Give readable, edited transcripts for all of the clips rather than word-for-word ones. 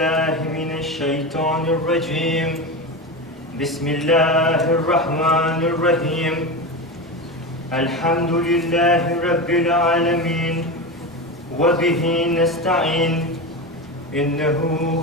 بالله من الشيطان الرجيم بسم الله الرحمن الرحيم الحمد لله رب العالمين وبه نستعين إنه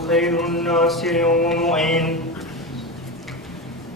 خير ناصر ومعين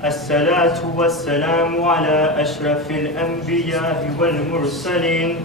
الصلاة والسلام على أشرف الأنبياء والمرسلين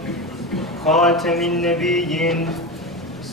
خاتم النبيين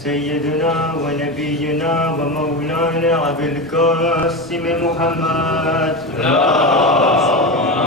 سيدنا ونبينا ومولانا أبي القاسم محمد اللهم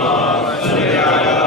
صل على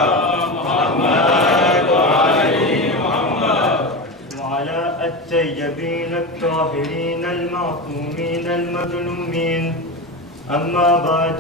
محمد وعلى محمد وعلى الطيبين الطاهرين المعصومين المظلومين أما بعد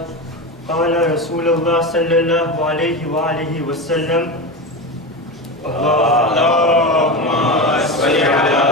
قال رسول الله صلى الله عليه وآله وسلم اللهم صل على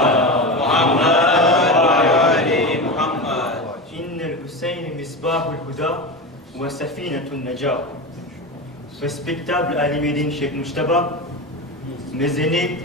محمد وعلى محمد إن الحسين مصباح الهدى وسفينة النجاة. Respectable Ali Medine Cheikh Mujtaba, mes aînés,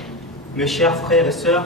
mes chers frères et sœurs,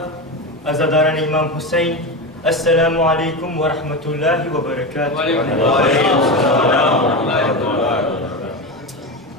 Azadaran Imam Hussein, Assalamu alaikum wa rahmatullahi wa barakatuh.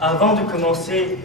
Avant de commencer,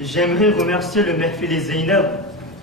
j'aimerais remercier le Mehfil Zainab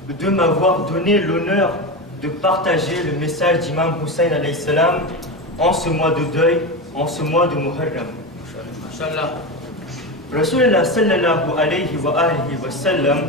de m'avoir donné l'honneur de partager le message d'Imam Hussein alayhi salam en ce mois de deuil, en ce mois de Muharram. Rasulullah sallallahu alayhi wa alihi wa sallam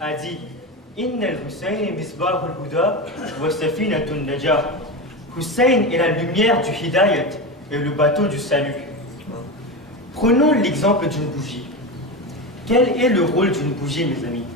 a dit Inna al-Hussein misbah al-huda wa safinatun najah. Hussein est la lumière du Hidayat et le bateau du salut. Prenons l'exemple d'une bougie. Quel est le rôle d'une bougie, mes amis?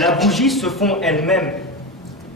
La bougie se fond elle-même,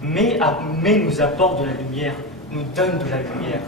mais nous apporte de la lumière, nous donne de la lumière.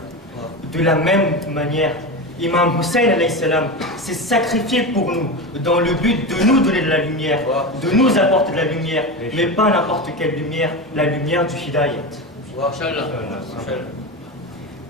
De la même manière, Imam Hussein alayhi salam s'est sacrifié pour nous, dans le but de nous donner de la lumière, de nous apporter de la lumière, mais pas n'importe quelle lumière, la lumière du Hidayat.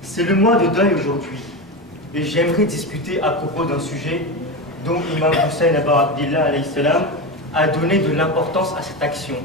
C'est le mois de deuil aujourd'hui et j'aimerais discuter à propos d'un sujet dont Imam Hussein Aba Abdillah alayhi salam a donné de l'importance à cette action.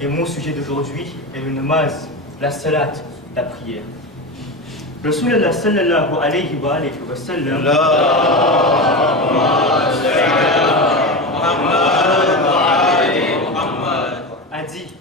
Et mon sujet d'aujourd'hui est le namaz, la salat, la prière. Rasulullah sallallahu alayhi wa sallam a dit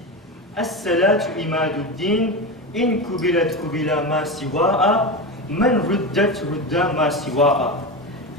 As-salatu imaduddin in kubilat kubila ma siwa'a man ruddat rudda ma siwa'a.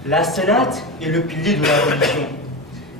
La salat est le pilier de la religion.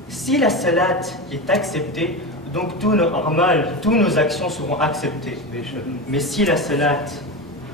Si la salat est acceptée, donc tous nos amal, tous nos actions seront acceptées. Mais si la salat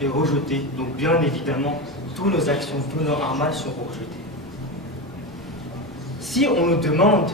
est rejetée, donc bien évidemment, tous nos actions, tous nos amal seront rejetés. Si on nous demande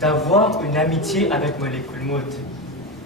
d'avoir une amitié avec Malekul Maut,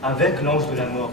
avec l'ange de la mort,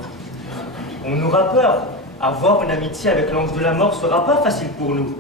on aura peur. Avoir une amitié avec l'ange de la mort ne sera pas facile pour nous.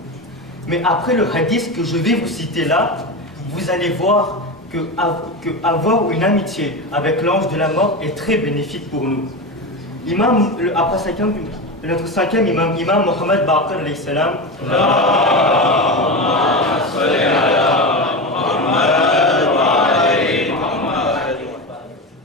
Mais après le hadith que je vais vous citer là, vous allez voir que avoir une amitié avec l'ange de la mort est très bénéfique pour nous. Après notre cinquième imam, Imam Mohammed Baqir alayhi salam,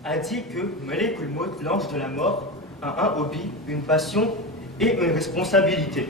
a dit que Malekul Maut, l'ange de la mort, a un hobby, une passion et une responsabilité.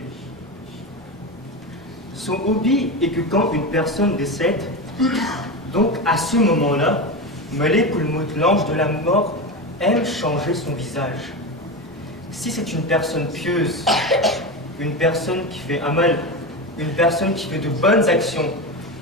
Son hobby est que quand une personne décède, donc à ce moment-là, Malekul Maut, l'ange de la mort, aime changer son visage. Si c'est une personne pieuse, une personne qui fait amal, une personne qui fait de bonnes actions,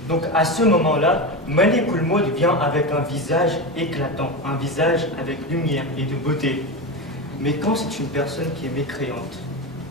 donc à ce moment-là, Malekul Maut vient avec un visage éclatant, un visage avec lumière et de beauté. Mais quand c'est une personne qui est mécréante,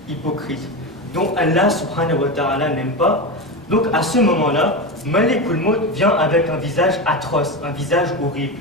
hypocrite, dont Allah subhanahu wa ta'ala n'aime pas, donc à ce moment-là, Malekul Maut vient avec un visage atroce, un visage horrible.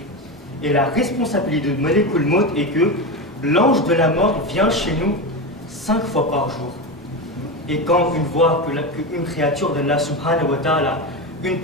Et la responsabilité de Malekul Maut est que l'ange de la mort vient chez nous 5 fois par jour. Et quand on voit qu'une créature d'Allah subhanahu wa ta'ala, une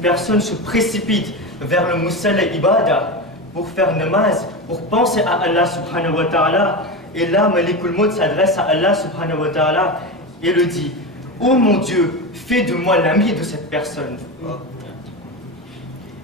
personne se précipite vers le musalla ibada pour faire namaz, pour penser à Allah subhanahu wa ta'ala, et là Malekul Maut s'adresse à Allah subhanahu wa ta'ala et le dit: oh mon Dieu, fais de moi l'ami de cette personne.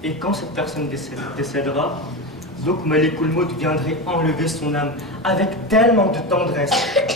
Et quand cette personne décédera, donc Malekul Maut viendrait enlever son âme avec tellement de tendresse,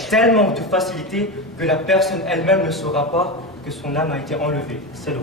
tellement de facilité que la personne elle-même ne saura pas que son âme a été enlevée. C'est le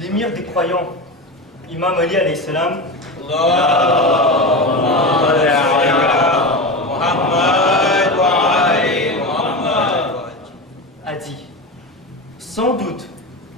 l'émir des croyants, Imam Ali alayhi salam, a dit, sans doute,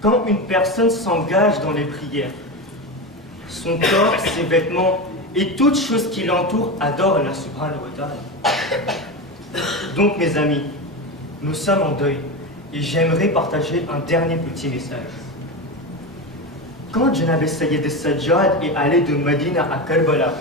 quand une personne s'engage dans les prières, son corps, ses vêtements et toute chose qui l'entoure adore Allah subhanahu wa ta'ala. Donc mes amis, nous sommes en deuil et j'aimerais partager un dernier petit message. Quand Janab Sayyid al-Sajjad est allé de Medina à Karbala,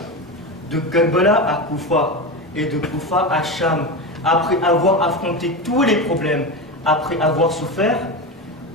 de Karbala à Koufa et de Koufa à Sham, après avoir affronté tous les problèmes, après avoir souffert,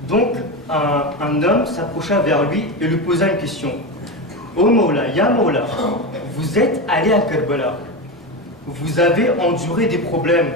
donc un homme s'approcha vers lui et lui posa une question. Oh Mawla, Ya Mawla, vous êtes allé à Karbala, vous avez enduré des problèmes,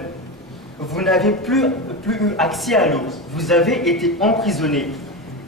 vous n'avez plus eu accès à l'eau, vous avez été emprisonné.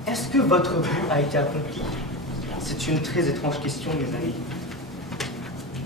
Est-ce que votre but a été accompli? C'est une très étrange question, mes amis.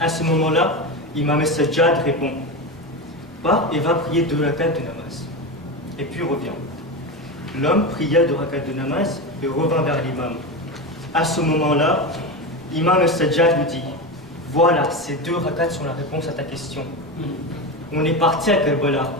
À ce moment-là, Imam al-Sajjad répond, pars et va prier 2 rakats de namaz. Et puis revient. L'homme pria 2 rakats de namaz et revint vers l'imam. À ce moment-là, Imam al-Sajjad lui dit, voilà, ces 2 rakats sont la réponse à ta question. On est parti à Karbala,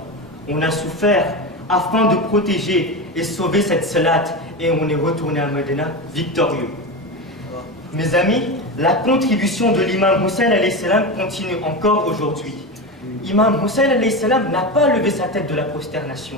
on a souffert afin de protéger et sauver cette salat et on est retourné à Medina victorieux. Mes amis, la contribution de l'imam Hussein alayhi salam continue encore aujourd'hui. Imam Hussein alayhi salam n'a pas levé sa tête de la prosternation,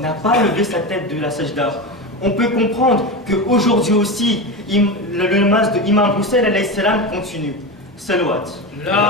n'a pas levé sa tête de la sajda. On peut comprendre qu'aujourd'hui aussi, le namaz de Imam Hussein alayhi salam continue. Salawat. Allahumma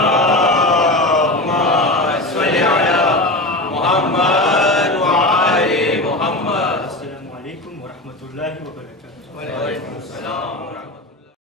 salli ala Muhammad.